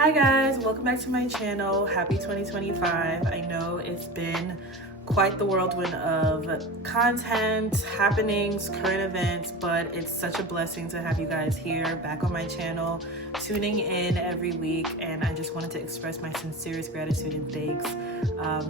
Hi guys, welcome back to my channel. Happy 2025. I know it's been quite the whirlwind of content, happenings, current events, but it's such a blessing to have you guys here back on my channel, tuning in every week. And I just wanted to express my sincerest gratitude and thanks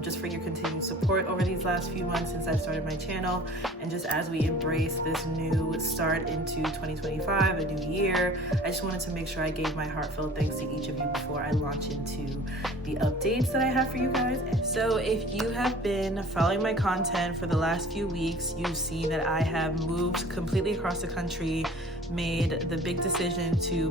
just for your continued support over these last few months since I've started my channel. And just as we embrace this new start into 2025, a new year, I just wanted to make sure I gave my heartfelt thanks to each of you before I launch into the updates that I have for you guys. So if you have been following my content for the last few weeks, you've seen that I have moved completely across the country, made the big decision to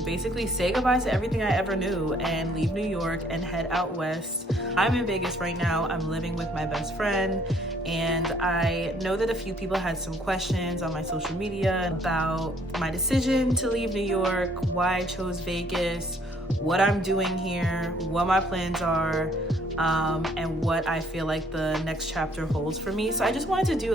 basically say goodbye to everything I ever knew and leave New York and head out west. I'm in Vegas right now. I'm living with my best friend, and I know that a few people had some questions on my social media about my decision to leave New York, why I chose Vegas, what I'm doing here, what my plans are, and what I feel like the next chapter holds for me. So I just wanted to do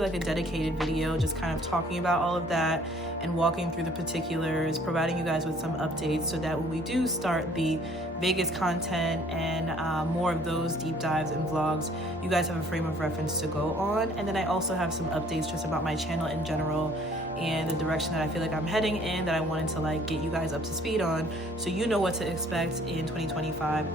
like a dedicated video, just kind of talking about all of that and walking through the particulars, providing you guys with some updates so that when we do start the Vegas content and more of those deep dives and vlogs, you guys have a frame of reference to go on. And then I also have some updates just about my channel in general and the direction that I feel like I'm heading in that I wanted to like get you guys up to speed on so you know what to expect in 2025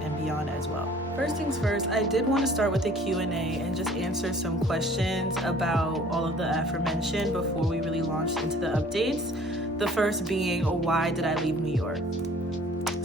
and beyond as well. First things first, I did want to start with a Q&A and just answer some questions about all of the aforementioned before we really launched into the updates. The first being, why did I leave New York?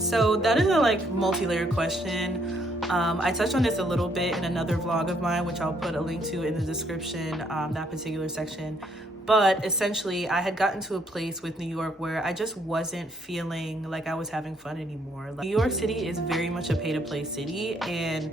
So that is a like multi-layered question. I touched on this a little bit in another vlog of mine, which I'll put a link to in the description, that particular section. But essentially, I had gotten to a place with New York where I just wasn't feeling like I was having fun anymore. Like, New York City is very much a pay-to-play city, and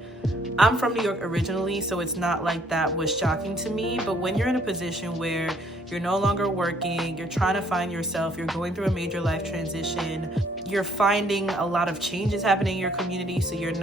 I'm from New York originally, so it's not like that was shocking to me. But when you're in a position where you're no longer working, you're trying to find yourself, you're going through a major life transition, you're finding a lot of changes happening in your community, so you're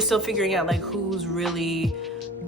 still figuring out like who's really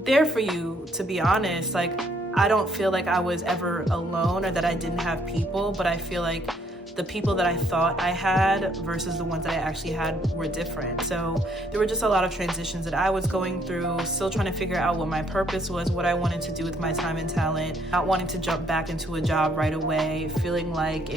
there for you, to be honest. Like, I don't feel like I was ever alone or that I didn't have people, but I feel like the people that I thought I had versus the ones that I actually had were different. So there were just a lot of transitions that I was going through, still trying to figure out what my purpose was, what I wanted to do with my time and talent, not wanting to jump back into a job right away, feeling like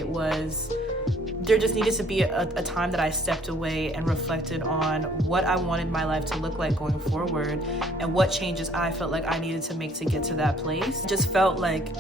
there just needed to be a time that I stepped away and reflected on what I wanted my life to look like going forward and what changes I felt like I needed to make to get to that place. It just felt like,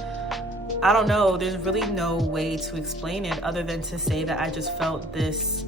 I don't know, there's really no way to explain it other than to say that I just felt this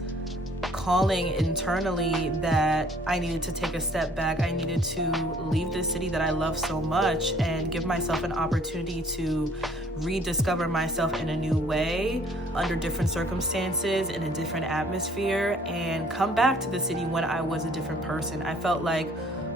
calling internally that I needed to take a step back. I needed to leave this city that I love so much and give myself an opportunity to rediscover myself in a new way, under different circumstances, in a different atmosphere, and come back to the city when I was a different person. I felt like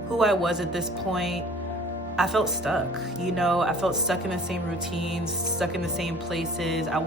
who I was at this point, I felt stuck, I felt stuck in the same routines, stuck in the same places. I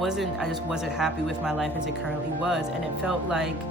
just wasn't happy with my life as it currently was, and it felt like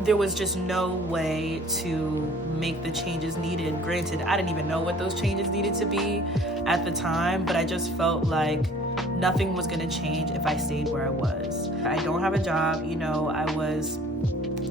there was just no way to make the changes needed. Granted, I didn't even know what those changes needed to be at the time, but I just felt like nothing was gonna change if I stayed where I was. I don't have a job, I was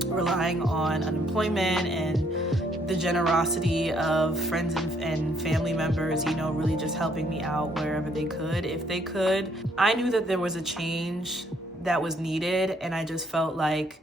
relying on unemployment and the generosity of friends and family members, really just helping me out wherever they could, if they could. I knew that there was a change that was needed, and I just felt like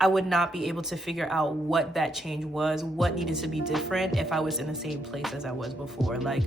I would not be able to figure out what that change was, what needed to be different if I was in the same place as I was before. Like,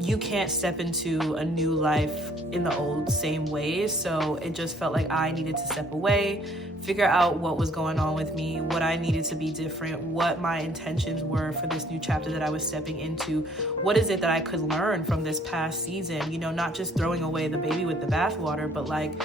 you can't step into a new life in the old same ways. So it just felt like I needed to step away, figure out what was going on with me, what I needed to be different, what my intentions were for this new chapter that I was stepping into. What is it that I could learn from this past season? Not just throwing away the baby with the bathwater, but like,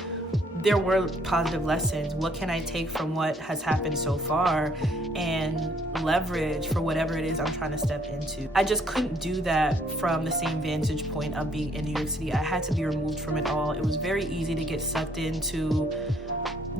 there were positive lessons. What can I take from what has happened so far and leverage for whatever it is I'm trying to step into? I just couldn't do that from the same vantage point of being in New York City. I had to be removed from it all. It was very easy to get sucked into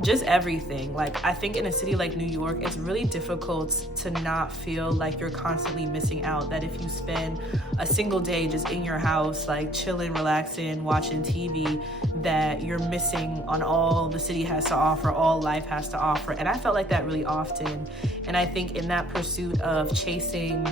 just everything. Like, I think in a city like New York, it's really difficult to not feel like you're constantly missing out. That if you spend a single day just in your house, like chilling, relaxing, watching TV, that you're missing on all the city has to offer, all life has to offer. And I felt like that really often. And I think in that pursuit of chasing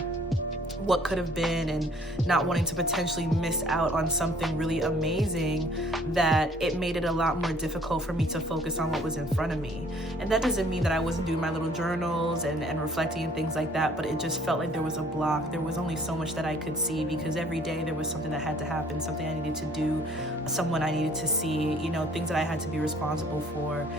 what could have been and not wanting to potentially miss out on something really amazing, that it made it a lot more difficult for me to focus on what was in front of me. And that doesn't mean that I wasn't doing my little journals and reflecting and things like that, but it just felt like there was a block. There was only so much that I could see, because every day there was something that had to happen, something I needed to do, someone I needed to see, you know, things that I had to be responsible for.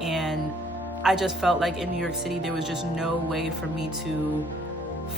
And I just felt like in New York City, there was just no way for me to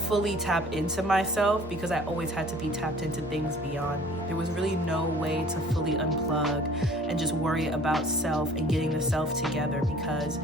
fully tap into myself, because I always had to be tapped into things beyond me. There was really no way to fully unplug and just worry about self and getting the self together, because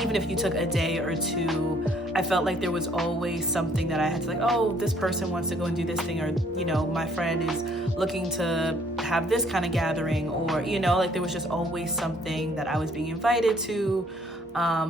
even if you took a day or two, I felt like there was always something that I had to, like, oh, this person wants to go and do this thing, or, you know, my friend is looking to have this kind of gathering, or, you know, like there was just always something that I was being invited to,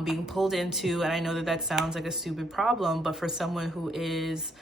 being pulled into. And I know that that sounds like a stupid problem, but for someone who is,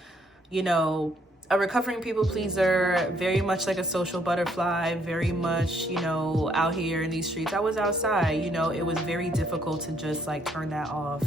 you know, a recovering people pleaser, very much like a social butterfly, very much, you know, out here in these streets, I was outside, you know, it was very difficult to just like turn that off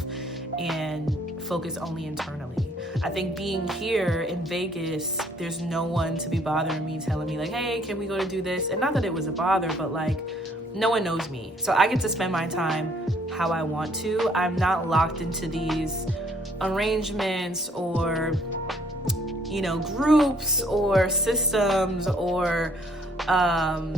and focus only internally. I think being here in Vegas, there's no one to be bothering me, telling me like, hey, can we go to do this? And not that it was a bother, but like, no one knows me. So I get to spend my time how I want to. I'm not locked into these arrangements or, you know, groups or systems or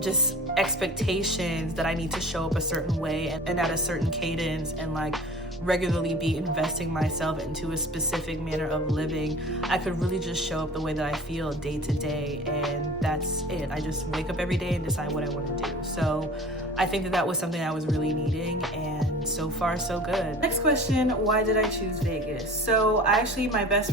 just expectations that I need to show up a certain way and at a certain cadence and like regularly be investing myself into a specific manner of living. I could really just show up the way that I feel day to day, and that's it. I just wake up every day and decide what I want to do. So I think that that was something I was really needing, and so far so good. Next question, why did I choose Vegas? So my best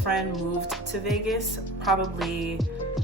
friend moved to Vegas probably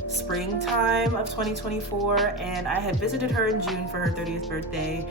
springtime of 2024, and I had visited her in June for her 30th birthday,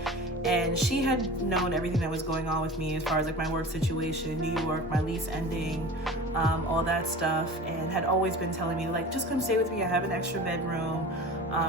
and she had known everything that was going on with me as far as like my work situation, New York, my lease ending, all that stuff, and had always been telling me like, just come stay with me, I have an extra bedroom.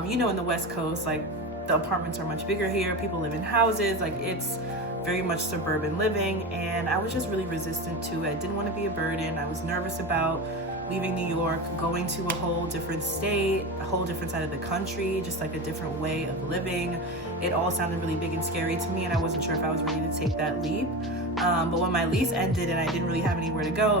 You know, in the West Coast, like the apartments are much bigger here, people live in houses, like it's very much suburban living, and I was just really resistant to it. I didn't want to be a burden. I was nervous about leaving New York, going to a whole different state, a whole different side of the country, just like a different way of living. It all sounded really big and scary to me, and I wasn't sure if I was ready to take that leap. But when my lease ended and I didn't really have anywhere to go, it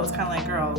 was kind of like, girl,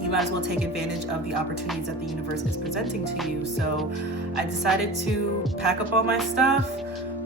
you might as well take advantage of the opportunities that the universe is presenting to you. So I decided to pack up all my stuff,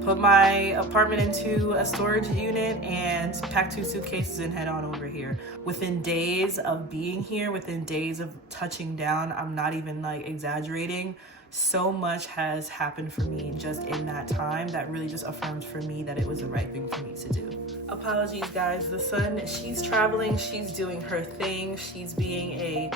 put my apartment into a storage unit, and pack 2 suitcases and head on over here. Within days of being here, within days of touching down, I'm not even like exaggerating, so much has happened for me just in that time that really just affirmed for me that it was the right thing for me to do. Apologies guys, the sun, she's traveling, she's doing her thing, she's being a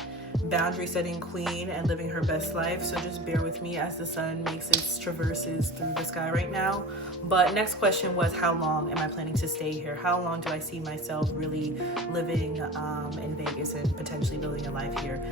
boundary setting queen and living her best life, so just bear with me as the sun makes its traverses through the sky right now. But next question was, how long am I planning to stay here? How long do I see myself really living in Vegas and potentially building a life here?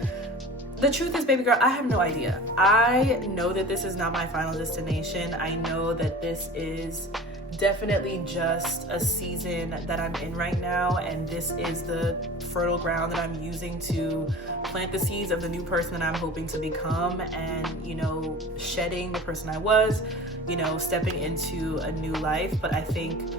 The truth is, baby girl, I have no idea. I know that this is not my final destination. I know that this is definitely just a season that I'm in right now, and this is the fertile ground that I'm using to plant the seeds of the new person that I'm hoping to become, and, you know, shedding the person I was, you know, stepping into a new life. But I think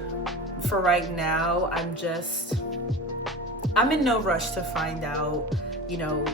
for right now, I'm in no rush to find out, you know,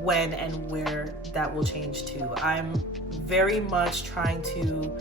when and where that will change to. I'm very much trying to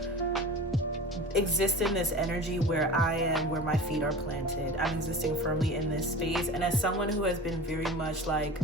exist in this energy where I am, where my feet are planted. I'm existing firmly in this space, and as someone who has been very much like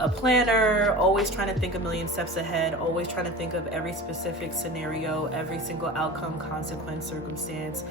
a planner, always trying to think a million steps ahead, always trying to think of every specific scenario, every single outcome, consequence, circumstance,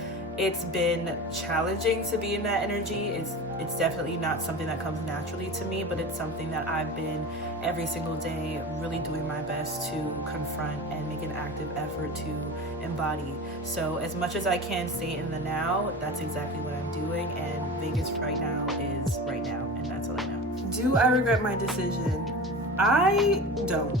it's been challenging to be in that energy. It's definitely not something that comes naturally to me, but it's something that I've been every single day really doing my best to confront and make an active effort to embody. So as much as I can stay in the now, that's exactly what I'm doing, and Vegas right now is right now, and that's all I know. Do I regret my decision? I don't.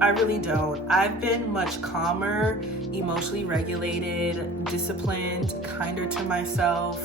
I really don't. I've been much calmer, emotionally regulated, disciplined, kinder to myself,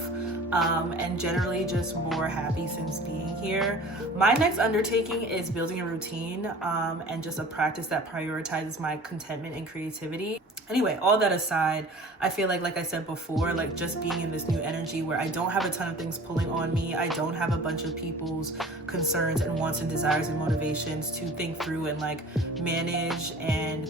and generally just more happy since being here. My next undertaking is building a routine and just a practice that prioritizes my contentment and creativity. Anyway, all that aside, I feel like I said before, like just being in this new energy where I don't have a ton of things pulling on me. I don't have a bunch of people's concerns and wants and desires and motivations to think through and like manage and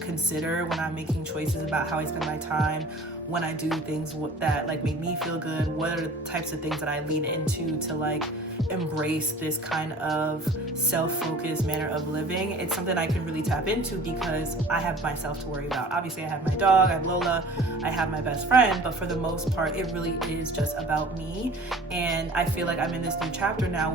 consider when I'm making choices about how I spend my time, when I do things that like make me feel good. What are the types of things that I lean into to like embrace this kind of self-focused manner of living? It's something I can really tap into because I have myself to worry about. Obviously I have my dog, I have Lola, I have my best friend, but for the most part it really is just about me. And I feel like I'm in this new chapter now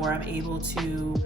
where I'm able to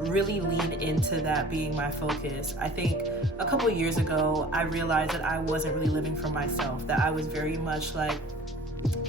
really lean into that being my focus. I think a couple of years ago I realized that I wasn't really living for myself, that I was very much like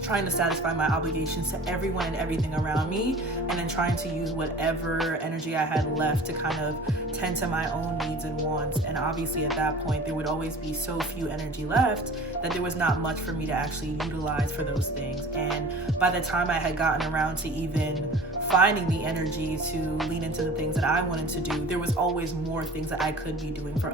trying to satisfy my obligations to everyone and everything around me, and then trying to use whatever energy I had left to kind of tend to my own needs and wants. And obviously at that point there would always be so few energy left that there was not much for me to actually utilize for those things. And by the time I had gotten around to even finding the energy to lean into the things that I wanted to do, there was always more things that I could be doing for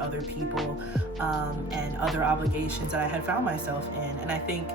other people and other obligations that I had found myself in. And I think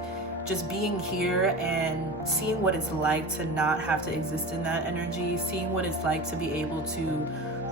just being here and seeing what it's like to not have to exist in that energy, seeing what it's like to be able to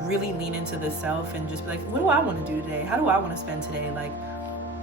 really lean into the self and just be like, what do I want to do today? How do I want to spend today? Like,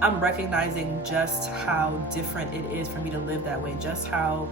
I'm recognizing just how different it is for me to live that way, just how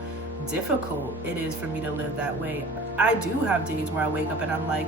difficult it is for me to live that way. I do have days where I wake up and I'm like,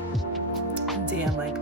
damn, like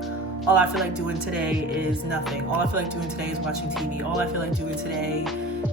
all I feel like doing today is nothing. All I feel like doing today is watching TV. All I feel like doing today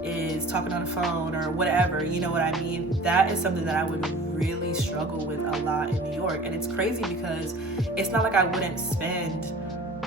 is talking on the phone or whatever, you know what I mean? That is something that I would really struggle with a lot in New York. And it's crazy because it's not like I wouldn't spend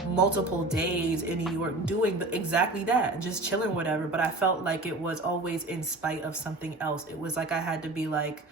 multiple days in New York doing exactly that, just chilling, whatever, but I felt like it was always in spite of something else. It was like I had to be like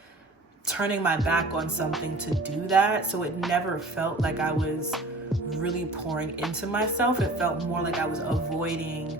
turning my back on something to do that. So it never felt like I was really pouring into myself. It felt more like I was avoiding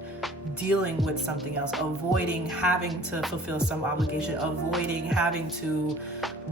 dealing with something else, avoiding having to fulfill some obligation, avoiding having to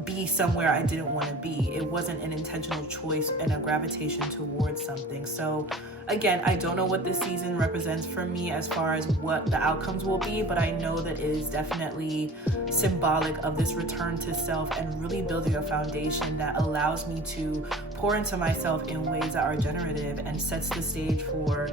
be somewhere I didn't want to be. It wasn't an intentional choice and a gravitation towards something. So again, I don't know what this season represents for me as far as what the outcomes will be, but I know that it is definitely symbolic of this return to self and really building a foundation that allows me to pour into myself in ways that are generative and sets the stage for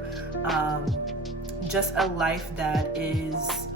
just a life that is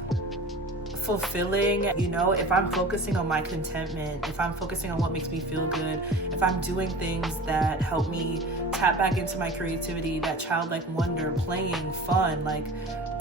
fulfilling. You know, if I'm focusing on my contentment, if I'm focusing on what makes me feel good, if I'm doing things that help me tap back into my creativity, that childlike wonder, playing, fun, like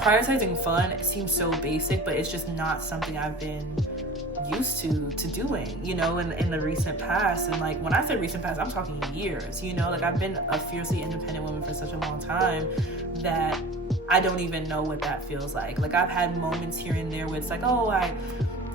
prioritizing fun, it seems so basic, but it's just not something I've been used to doing, you know, in the recent past. And like when I say recent past, I'm talking years, you know, like I've been a fiercely independent woman for such a long time that I don't even know what that feels like. Like I've had moments here and there where it's like, oh, I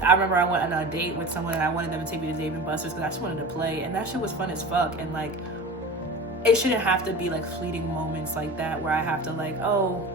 remember I went on a date with someone and I wanted them to take me to Dave & Buster's because I just wanted to play, and that shit was fun as fuck. And like it shouldn't have to be like fleeting moments like that where I have to like, oh,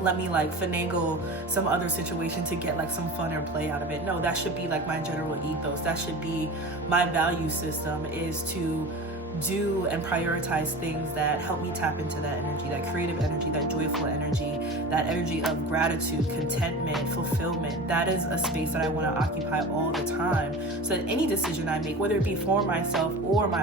let me like finagle some other situation to get like some fun or play out of it. No, that should be like my general ethos. That should be my value system, is to do and prioritize things that help me tap into that energy, that creative energy, that joyful energy, that energy of gratitude, contentment, fulfillment. That is a space that I want to occupy all the time, so that any decision I make, whether it be for myself or my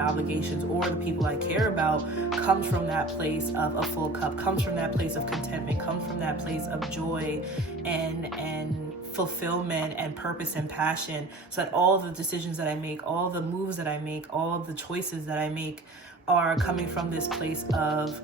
obligations or the people I care about, comes from that place of a full cup, comes from that place of contentment, comes from that place of joy and fulfillment and purpose and passion, so that all the decisions that I make, all the moves that I make, all the choices that I make are coming from this place of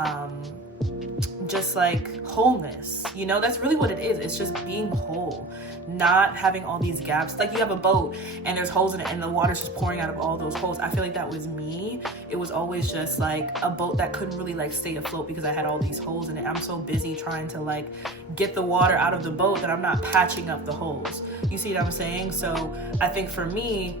just like wholeness, you know? That's really what it is. It's just being whole, not having all these gaps. Like you have a boat and there's holes in it and the water's just pouring out of all those holes. I feel like that was me. It was always just like a boat that couldn't really like stay afloat because I had all these holes in it. I'm so busy trying to like get the water out of the boat that I'm not patching up the holes. You see what I'm saying? So I think for me,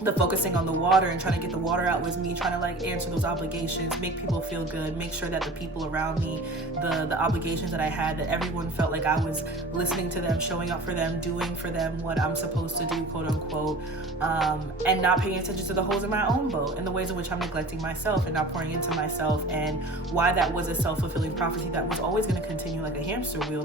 the focusing on the water and trying to get the water out was me trying to like answer those obligations, make people feel good, make sure that the people around me, the obligations that I had, that everyone felt like I was listening to them, showing up for them, doing for them what I'm supposed to do, quote unquote, and not paying attention to the holes in my own boat and the ways in which I'm neglecting myself and not pouring into myself, and why that was a self-fulfilling prophecy that was always going to continue like a hamster wheel,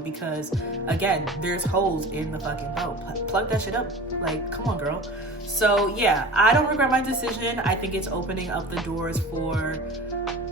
because again, there's holes in the fucking boat. Plug that shit up. Like, come on, girl. So yeah, I don't regret my decision. I think it's opening up the doors for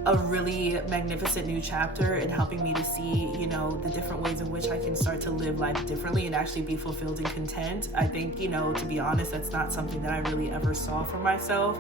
a really magnificent new chapter and helping me to see, you know, the different ways in which I can start to live life differently and actually be fulfilled and content. I think, you know, to be honest, that's not something that I really ever saw for myself.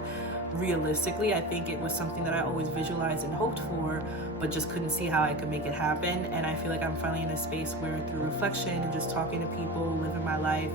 Realistically, I think it was something that I always visualized and hoped for, but just couldn't see how I could make it happen. And I feel like I'm finally in a space where through reflection and just talking to people, living my life,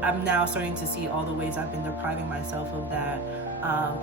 I'm now starting to see all the ways I've been depriving myself of that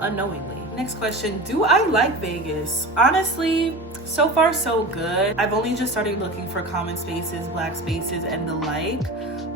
unknowingly. Next question, do I like Vegas? Honestly, so far so good. I've only just started looking for common spaces, black spaces, and the like,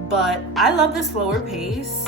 but I love the slower pace.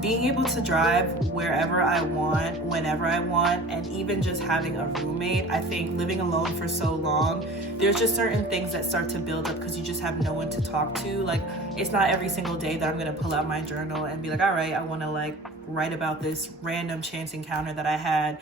Being able to drive wherever I want, whenever I want, and even just having a roommate. I think living alone for so long, there's just certain things that start to build up because you just have no one to talk to. Like, it's not every single day that I'm gonna pull out my journal and be like, all right, I wanna like write about this random chance encounter that I had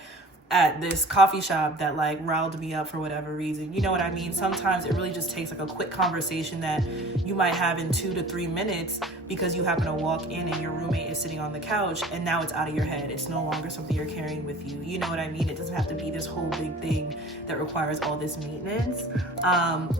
at this coffee shop that like riled me up for whatever reason. You know what I mean? Sometimes it really just takes like a quick conversation that you might have in 2 to 3 minutes because you happen to walk in and your roommate is sitting on the couch and now it's out of your head. It's no longer something you're carrying with you. You know what I mean? It doesn't have to be this whole big thing that requires all this maintenance.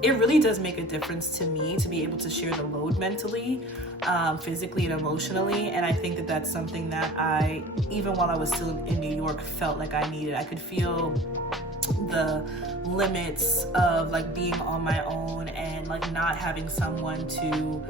It really does make a difference to me to be able to share the load mentally, physically and emotionally. And I think that that's something that I, even while I was still in New York, felt like I needed. I could feel the limits of like being on my own and like not having someone to,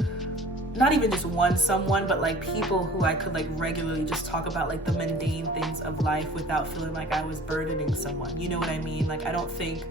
not even just someone, but like people who I could like regularly just talk about like the mundane things of life without feeling like I was burdening someone. You know what I mean? Like, I don't think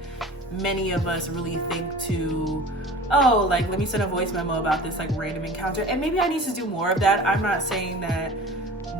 many of us really think to, oh, like, let me send a voice memo about this like random encounter. And maybe I need to do more of that. I'm not saying that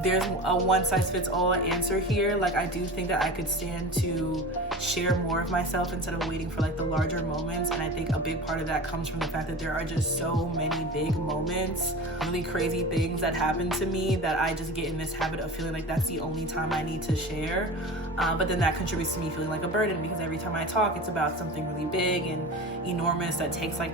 there's a one-size-fits-all answer here. Like, I do think that I could stand to share more of myself instead of waiting for like the larger moments. And I think a big part of that comes from the fact that there are just so many big moments, really crazy things that happen to me that I just get in this habit of feeling like that's the only time I need to share. But then that contributes to me feeling like a burden because every time I talk, it's about something really big and enormous that takes like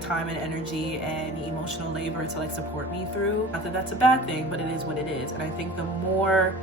time and energy and emotional labor to like support me through. Not that that's a bad thing, but it is what it is. And I think the more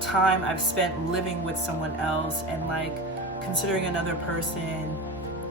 time I've spent living with someone else and like considering another person,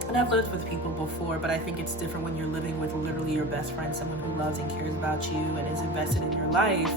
and I've lived with people before, but I think it's different when you're living with literally your best friend, someone who loves and cares about you and is invested in your life.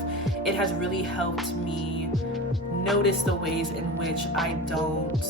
It has really helped me notice the ways in which I don't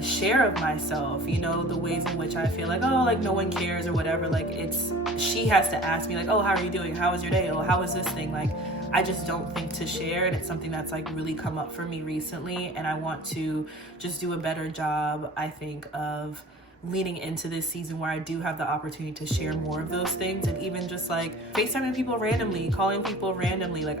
share of myself, you know, the ways in which I feel like, oh, like no one cares or whatever. Like, it's, she has to ask me like, oh, how are you doing? How was your day? Oh, how was this thing? Like, I just don't think to share, and it's something that's like really come up for me recently, and I want to just do a better job, I think, of leaning into this season where I do have the opportunity to share more of those things, and even just like FaceTiming people randomly, calling people randomly. Like,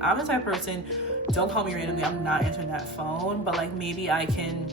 I'm the type of person, don't call me randomly, I'm not answering that phone, but like maybe I can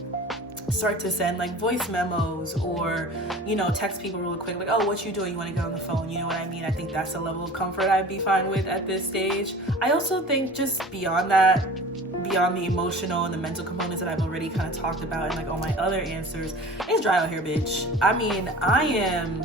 start to send like voice memos or, you know, text people real quick, like, oh, what you doing? You want to get on the phone? You know what I mean? I think that's a level of comfort I'd be fine with at this stage. I also think just beyond that, beyond the emotional and the mental components that I've already kind of talked about and like all my other answers, it's dry out here, bitch. I mean, I am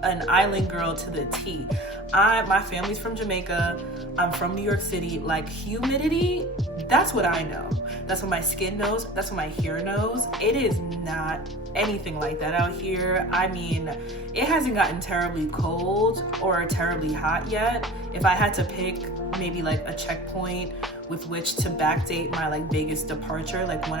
an island girl to the T. My family's from Jamaica. I'm from New York City. Like, humidity, that's what I know. That's what my skin knows. That's what my hair knows. It is not anything like that out here. I mean, it hasn't gotten terribly cold or terribly hot yet. If I had to pick maybe like a checkpoint with which to backdate my like Vegas departure, like when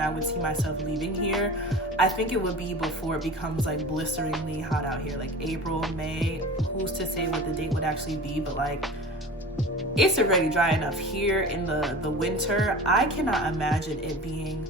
I would see myself leaving here, I think it would be before it becomes like blisteringly hot out here, like April, May. Who's to say what the date would actually be, but like it's already dry enough here in the winter. I cannot imagine it being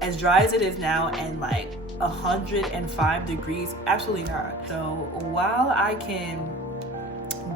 as dry as it is now and like 105 degrees. Absolutely not. So while I can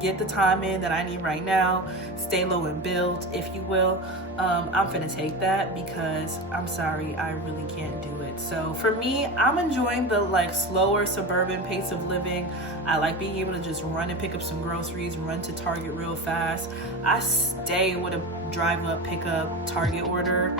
get the time in that I need right now, stay low and build, if you will, I'm finna take that, because I'm sorry, I really can't do it. So for me, I'm enjoying the like slower suburban pace of living. I like being able to just run and pick up some groceries, run to Target real fast. I stay with a drive up, pick up, Target order.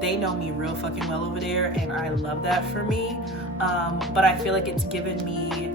They know me real fucking well over there, and I love that for me. But I feel like it's given me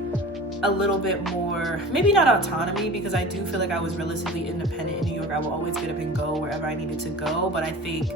a little bit more, maybe not autonomy, because I do feel like I was relatively independent in New York. I will always get up and go wherever I needed to go, but I think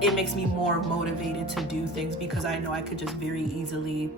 it makes me more motivated to do things because I know I could just very easily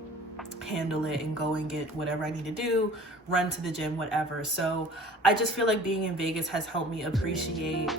handle it and go and get whatever I need to do, run to the gym, whatever. So I just feel like being in Vegas has helped me appreciate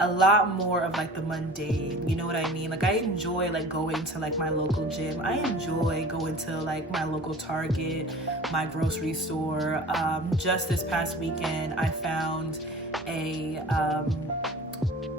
a lot more of like the mundane, you know what I mean? Like I enjoy like going to like my local gym. I enjoy going to like my local Target, my grocery store. Just this past weekend, I found a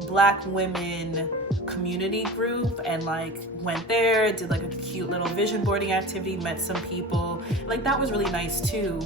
Black women community group and like went there, did like a cute little vision boarding activity, met some people. Like that was really nice too.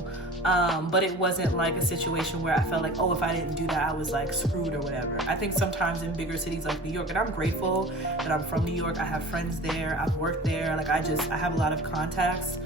But it wasn't like a situation where I felt like, oh, if I didn't do that, I was like screwed or whatever. I think sometimes in bigger cities like New York, and I'm grateful that I'm from New York, I have friends there, I've worked there, like I have a lot of contacts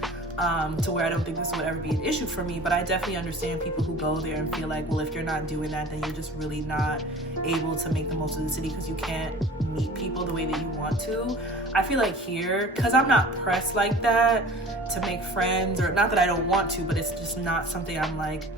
to where I don't think this would ever be an issue for me. But I definitely understand people who go there and feel like, well, if you're not doing that, then you're just really not able to make the most of the city because you can't meet people the way that you want to. I feel like here, because I'm not pressed like that to make friends, or not that I don't want to, but it's just not something I'm like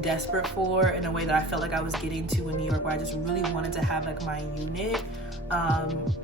desperate for in a way that I felt like I was getting to in New York, where I just really wanted to have like my unit.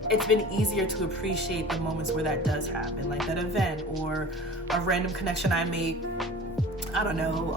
It's been easier to appreciate the moments where that does happen, like that event or a random connection I make, I don't know,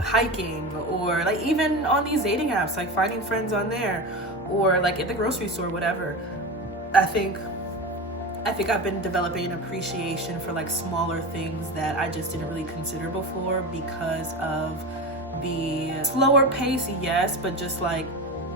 hiking, or like even on these dating apps, like finding friends on there, or like at the grocery store, whatever. I think I've been developing an appreciation for like smaller things that I just didn't really consider before because of the slower pace, yes, but just like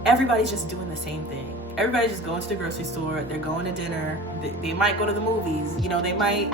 everybody's just doing the same thing. Everybody's just going to the grocery store, they're going to dinner, they might go to the movies, you know, they might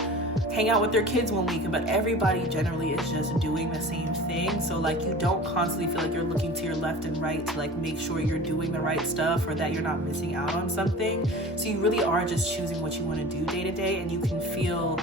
hang out with their kids one weekend, but everybody generally is just doing the same thing. So like you don't constantly feel like you're looking to your left and right to like make sure you're doing the right stuff or that you're not missing out on something. So you really are just choosing what you want to do day to day, and you can feel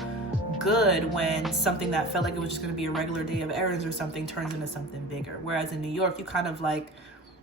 good when something that felt like it was just going to be a regular day of errands or something turns into something bigger. Whereas in New York, you kind of like,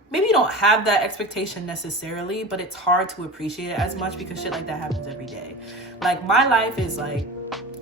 maybe you don't have that expectation necessarily, but it's hard to appreciate it as much because shit like that happens every day. Like my life is like,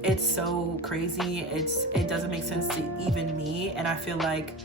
it's so crazy. It doesn't make sense to even me. And I feel like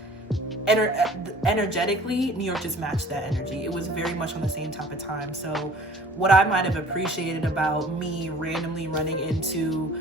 energetically, New York just matched that energy. It was very much on the same type of time. So what I might have appreciated about me randomly running into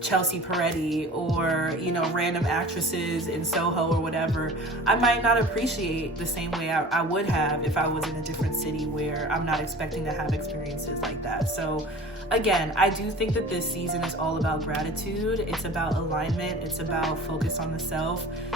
Chelsea Peretti or, you know, random actresses in Soho or whatever, I might not appreciate the same way I would have if I was in a different city where I'm not expecting to have experiences like that. So again, I do think that this season is all about gratitude. It's about alignment. It's about focus on the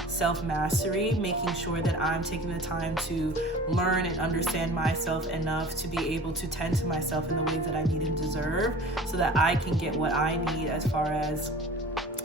self-mastery, making sure that I'm taking the time to learn and understand myself enough to be able to tend to myself in the ways that I need and deserve so that I can get what I need as far as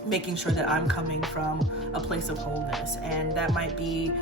making sure that I'm coming from a place of wholeness. And that might be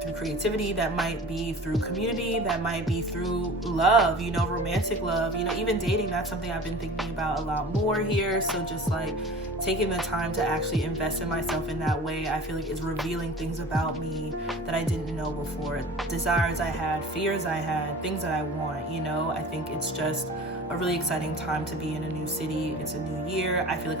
through creativity, that might be through community, that might be through love, you know, romantic love, you know, even dating. That's something I've been thinking about a lot more here. So just like taking the time to actually invest in myself in that way, I feel like is revealing things about me that I didn't know before, desires I had, fears I had, things that I want, you know. I think it's just a really exciting time to be in a new city. It's a new year. I feel like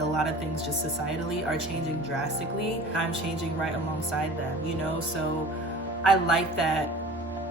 a lot of things just societally are changing drastically. I'm changing right alongside them, you know. So I like that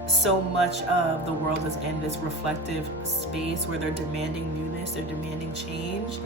so much of the world is in this reflective space where they're demanding newness, they're demanding change,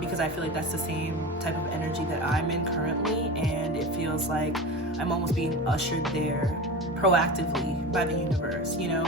because I feel like that's the same type of energy that I'm in currently, and it feels like I'm almost being ushered there proactively by the universe, you know?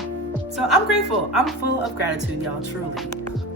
So I'm grateful. I'm full of gratitude, y'all, truly.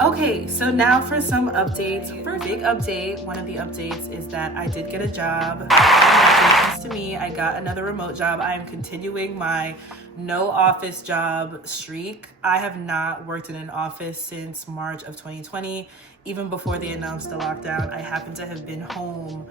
Okay, so now for some updates. First big update, one of the updates is that I did get a job. Congratulations to me. I got another remote job. I am continuing my no office job streak. I have not worked in an office since March of 2020. Even before they announced the lockdown, I happened to have been home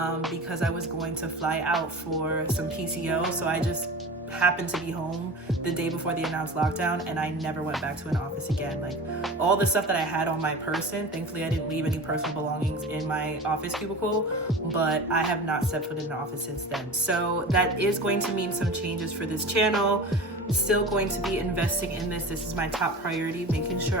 because I was going to fly out for some PCO. So I just happened to be home the day before the announced lockdown, and I never went back to an office again. Like all the stuff that I had on my person, thankfully I didn't leave any personal belongings in my office cubicle, but I have not set foot in an office since then. So that is going to mean some changes for this channel. Still going to be investing in this. This is my top priority, making sure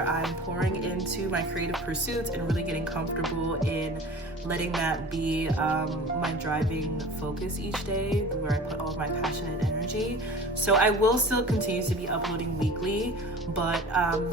I'm pouring into my creative pursuits and really getting comfortable in letting that be my driving focus each day, where I put all of my passion and energy. So I will still continue to be uploading weekly, but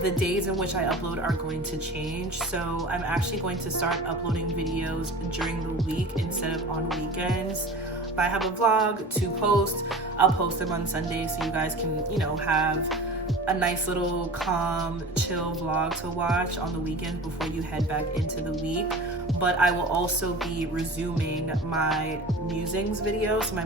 the days in which I upload are going to change. So I'm actually going to start uploading videos during the week instead of on weekends. If I have a vlog to post, I'll post them on Sundays so you guys can, have a nice little calm, chill vlog to watch on the weekend before you head back into the week. But I will also be resuming my musings video, so my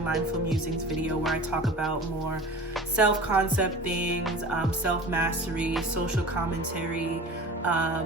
mindful musings video, where I talk about more self-concept things, self-mastery, social commentary,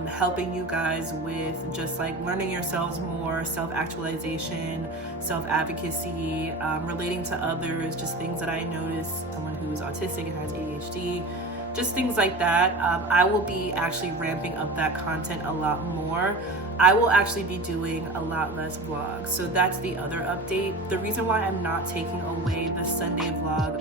helping you guys with just like learning yourselves more, self-actualization, self-advocacy, relating to others, just things that I notice, someone who is autistic and has ADHD, just things like that. I will be actually ramping up that content a lot more. I will actually be doing a lot less vlogs. So that's the other update. The reason why I'm not taking away the Sunday vlog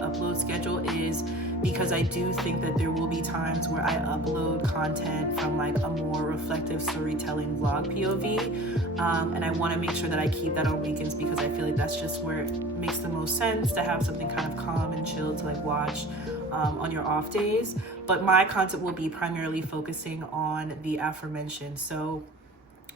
upload schedule is because I do think that there will be times where I upload content from like a more reflective storytelling vlog POV. And I want to make sure that I keep that on weekends because I feel like that's just where it makes the most sense to have something kind of calm and chill to like watch on your off days. But my content will be primarily focusing on the aforementioned. So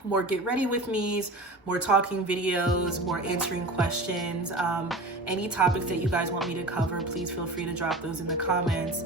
more get ready with me's, more talking videos, more answering questions. Any topics that you guys want me to cover, please feel free to drop those in the comments.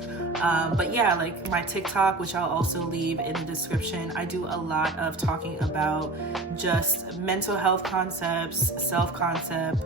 But yeah, like my TikTok, which I'll also leave in the description, I do a lot of talking about just mental health concepts, self-concept,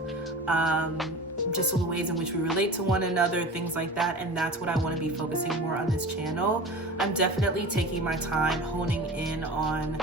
just the ways in which we relate to one another, things like that. And that's what I want to be focusing more on this channel. I'm definitely taking my time honing in on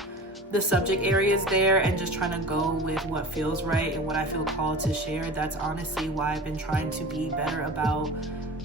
the subject areas there and just trying to go with what feels right and what I feel called to share. That's honestly why I've been trying to be better about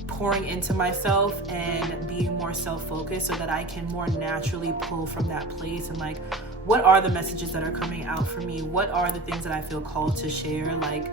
pouring into myself and being more self-focused so that I can more naturally pull from that place and like, what are the messages that are coming out for me? What are the things that I feel called to share? Like,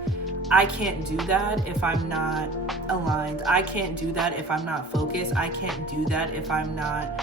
I can't do that if I'm not aligned. I can't do that if I'm not focused. I can't do that if I'm not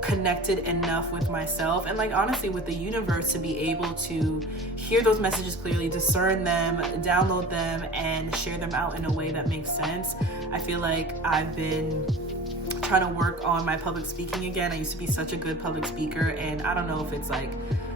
connected enough with myself and like honestly with the universe to be able to hear those messages clearly, discern them, download them, and share them out in a way that makes sense. I feel like I've been trying to work on my public speaking again. I used to be such a good public speaker, and I don't know if it's like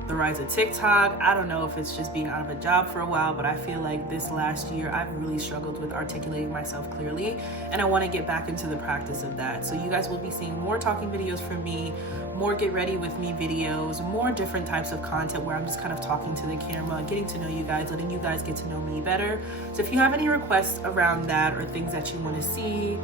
the rise of TikTok, I don't know if it's just being out of a job for a while, but I feel like this last year I've really struggled with articulating myself clearly, and I want to get back into the practice of that. So you guys will be seeing more talking videos from me, more get ready with me videos, more different types of content where I'm just kind of talking to the camera, getting to know you guys, letting you guys get to know me better. So if you have any requests around that or things that you want to see,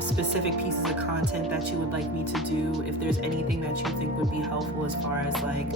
specific pieces of content that you would like me to do, if there's anything that you think would be helpful as far as like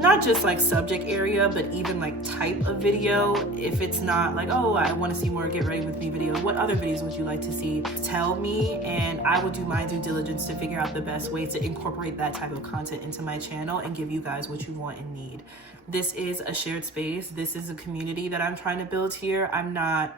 not just like subject area, but even like type of video. If it's not like, oh, I want to see more get ready with me videos, what other videos would you like to see? Tell me, and I will do my due diligence to figure out the best way to incorporate that type of content into my channel and give you guys what you want and need. This is a shared space. This is a community that I'm trying to build here. I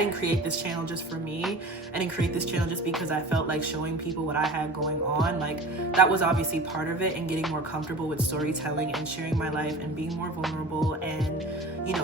didn't create this channel just for me. I didn't create this channel just because I felt like showing people what I had going on. Like, that was obviously part of it, and getting more comfortable with storytelling and sharing my life and being more vulnerable and,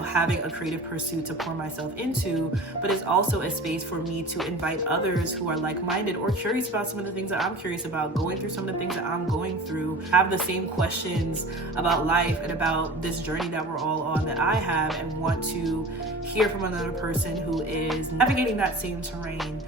having a creative pursuit to pour myself into. But it's also a space for me to invite others who are like-minded or curious about some of the things that I'm curious about, going through some of the things that I'm going through, have the same questions about life and about this journey that we're all on that I have, and want to hear from another person who is navigating that same terrain.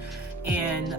And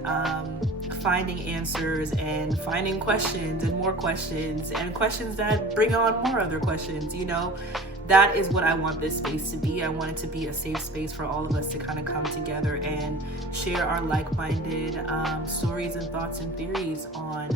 finding answers and finding questions and more questions and questions that bring on more other questions, you know. That is what I want this space to be. I want it to be a safe space for all of us to kind of come together and share our like-minded stories and thoughts and theories on,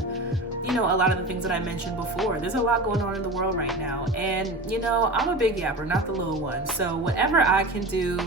you know, a lot of the things that I mentioned before. There's a lot going on in the world right now. And, you know, I'm a big yapper, not the little one. So whatever I can do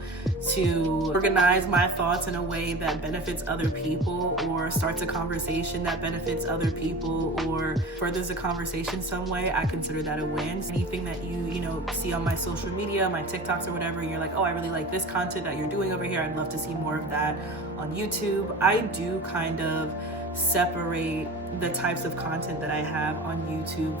to organize my thoughts in a way that benefits other people, or starts a conversation that benefits other people, or furthers a conversation some way, I consider that a win. Anything that you know, see on my social media, my TikToks or whatever, you're like, oh, I really like this content that you're doing over here, I'd love to see more of that on YouTube. I do kind of separate the types of content that I have on YouTube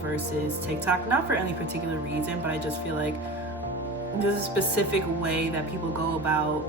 versus TikTok, not for any particular reason, but I just feel like there's a specific way that people go about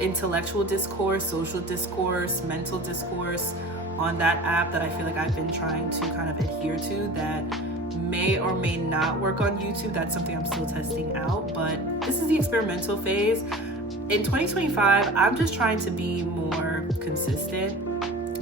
intellectual discourse, social discourse, mental discourse on that app that I feel like I've been trying to kind of adhere to, that may or may not work on YouTube. That's something I'm still testing out, but this is the experimental phase. In 2025, I'm just trying to be more consistent.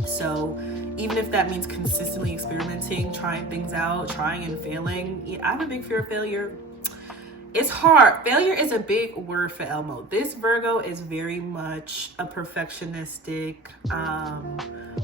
So even if that means consistently experimenting, trying things out, trying and failing, I have a big fear of failure. It's hard. Failure is a big word for Elmo. This Virgo is very much a perfectionistic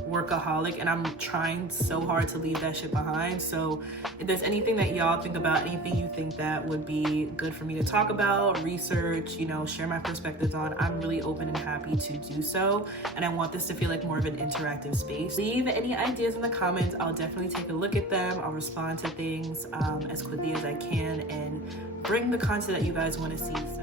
workaholic, and I'm trying so hard to leave that shit behind. So if there's anything that y'all think about, anything you think that would be good for me to talk about, research, you know, share my perspectives on, I'm really open and happy to do so. And I want this to feel like more of an interactive space. Leave any ideas in the comments. I'll definitely take a look at them. I'll respond to things as quickly as I can and bring the content that you guys want to see. So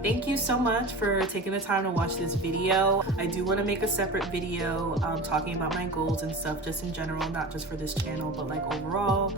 thank you so much for taking the time to watch this video. I do want to make a separate video talking about my goals and stuff, just in general, not just for this channel, but like overall.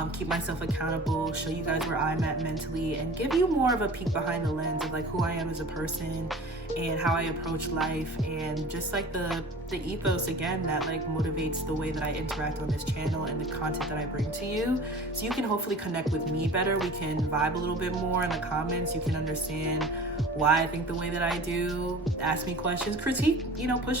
Keep myself accountable, show you guys where I'm at mentally, and give you more of a peek behind the lens of like who I am as a person and how I approach life, and just like the ethos again that like motivates the way that I interact on this channel and the content that I bring to you, so you can hopefully connect with me better. We can vibe a little bit more in the comments. You can understand why I think the way that I do, ask me questions, critique, you know, push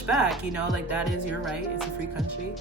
back, you know, like that is your right. It's a free country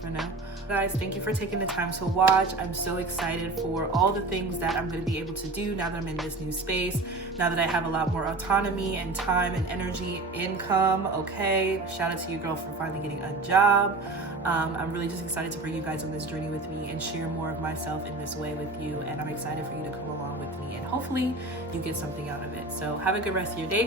for now. Guys, thank you for taking the time to watch. I'm so excited for all the things that I'm going to be able to do now that I'm in this new space, now that I have a lot more autonomy and time and energy, income. Okay, shout out to your girl for finally getting a job. I'm really just excited to bring you guys on this journey with me and share more of myself in this way with you, and I'm excited for you to come along with me, and hopefully you get something out of it. So have a good rest of your day,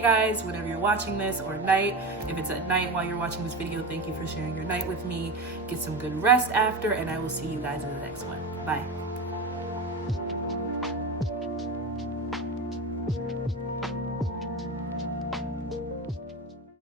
guys, whenever you're watching this, or night. If it's at night while you're watching this video, thank you for sharing your night with me. Get some good rest after, and I will see you guys in the next one. Bye.